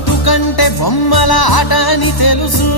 బతుకంటే బొమ్మల ఆట అని తెలుసు,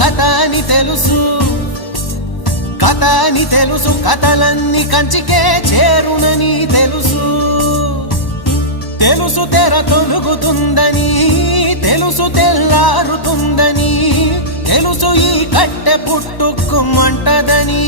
కథ అని తెలుసు, కథ అని తెలుసు, కథలన్నీ కంచికే చేరునని తెలుసు, తెలుసు తెర తొలుగుతుందని, తెలుసు తెల్లారుతుందని, తెలుసు ఈ కట్టె పుట్టుకుమంటదని,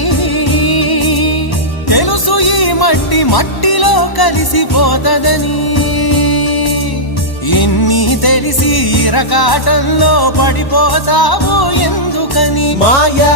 తెలుసు ఈ మట్టి మట్టిలో కలిసిపోతదని, ఇన్ని తెలిసి ఇరకాటంలో పడిపోతావు ఎందుకని మాయా